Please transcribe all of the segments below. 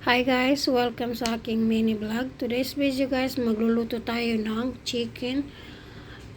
Hi guys, welcome sa aking mini vlog. Today's video guys, magluluto tayo ng chicken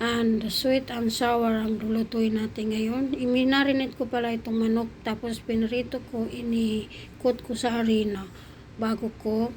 and sweet and sour ang lulutuin natin ngayon. Iminarinate ko pala itong manok, tapos pinrito ko, inikot ko sa harina bago ko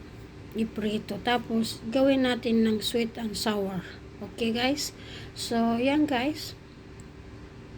iprito. Tapos gawin natin ng sweet and sour. Okay guys? So yan guys,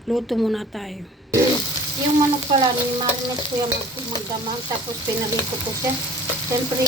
luto muna tayo. Yung manok pala, ni-marinate ko yan magdamag, tapos pinarito ko siya. Siyempre,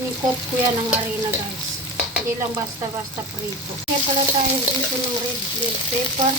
inikot ko yan ng harina guys. Hindi lang basta-basta prito. Kaya pala tayo dito ng red bell pepper.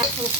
Tapos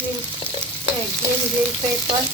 green bell pepper.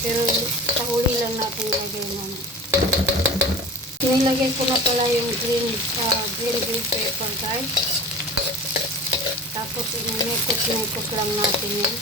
Pero sa huli lang natin ilagay naman. Nilagay ko na pala yung green bell pepper guys. Tapos inikot lang natin yan.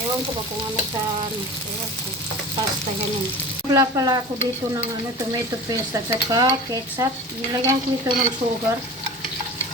Ewan ko ba kung ano sa ewan ko. Pasta ganun. Wala pala ako dito ng tomato paste at saka ketchup. Nilagyan ko ito ng sugar.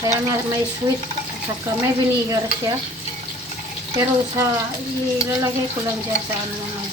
Kaya nga may sweet at saka may vinegar siya. Pero ilalagay ko lang dyan sa naman.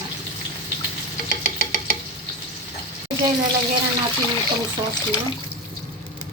Ilalagay na natin itong sauce na.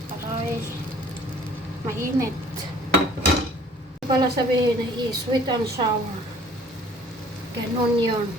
Para mainit. Pala sabihin na sweet and sour. Ganon yun.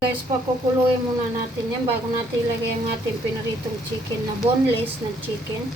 Guys, pakukuluin muna natin yan bago natin ilagay ang ating pinaritong chicken na boneless na chicken.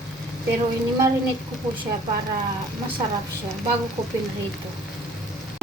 Pero ini-marinate ko po siya para masarap siya bago ko pinarito.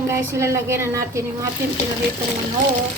Guys, ilalagay na natin yung ating pinaritong manok.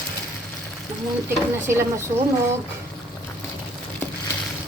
Muntik na sila masunog.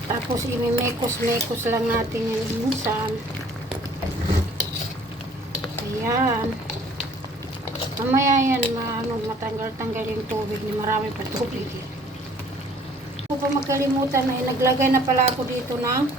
Tapos imimekos-mekos lang natin yung minsan. Ayan. Mamaya yan, matanggal-tanggal yung tubig. Marami pa tubig. Huwag pa magkalimutan na naglagay na pala ako dito ng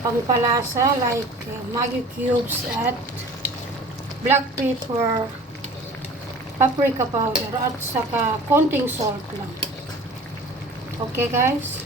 pangpalasa like Maggi cubes at black pepper, paprika powder at saka konting salt lang. Okay guys?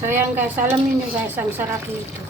So yan guys, alam niyo guys, ang sarap nito.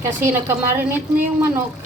Kasi nagkamarinate na yung manok,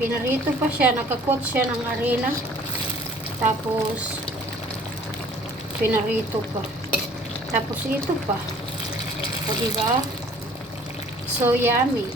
pinarito pa siya, nakakot siya ng harina, tapos pinarito pa. Tapos ito pa. O diba? So yummy.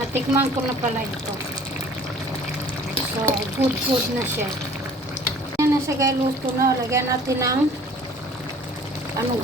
Natikman ko na pala ito. So good na siya. Nasa luto na, lagyan natin ng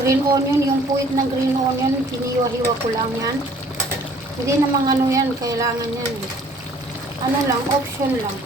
green onion, yung puwit ng green onion, hiniwa-hiwa ko lang yan. Hindi namang yan, kailangan yan. Lang, option lang.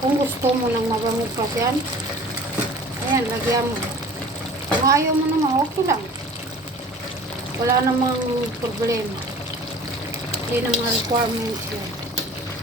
Kung gusto mo nang mabango pa yan, ayan, lagyan mo. Kung ayaw mo naman, okay lang. Wala namang problema. Hindi namang requirements yan.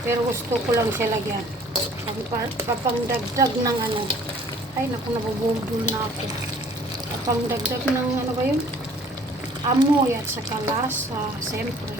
Pero gusto ko lang siya lagyan. Kapangdagdag ng ay, naku, nabubulbul na ako. Kapangdagdag ng ba yun? Amoy at saka lasa, siyempre.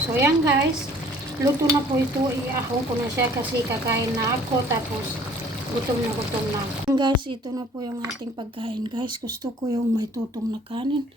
So, yan guys. Luto na po ito. Iahon ko na siya kasi kakain na ako. Tapos, gutom na ako. Guys, ito na po yung ating pagkain. Guys, gusto ko yung may tutong na kanin.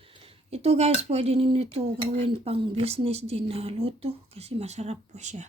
Ito guys, pwede ninyo ito gawin pang business din na luto. Kasi masarap po siya.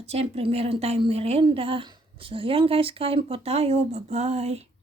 At siyempre, meron tayong merienda. So, yan guys, kain po tayo. Bye-bye.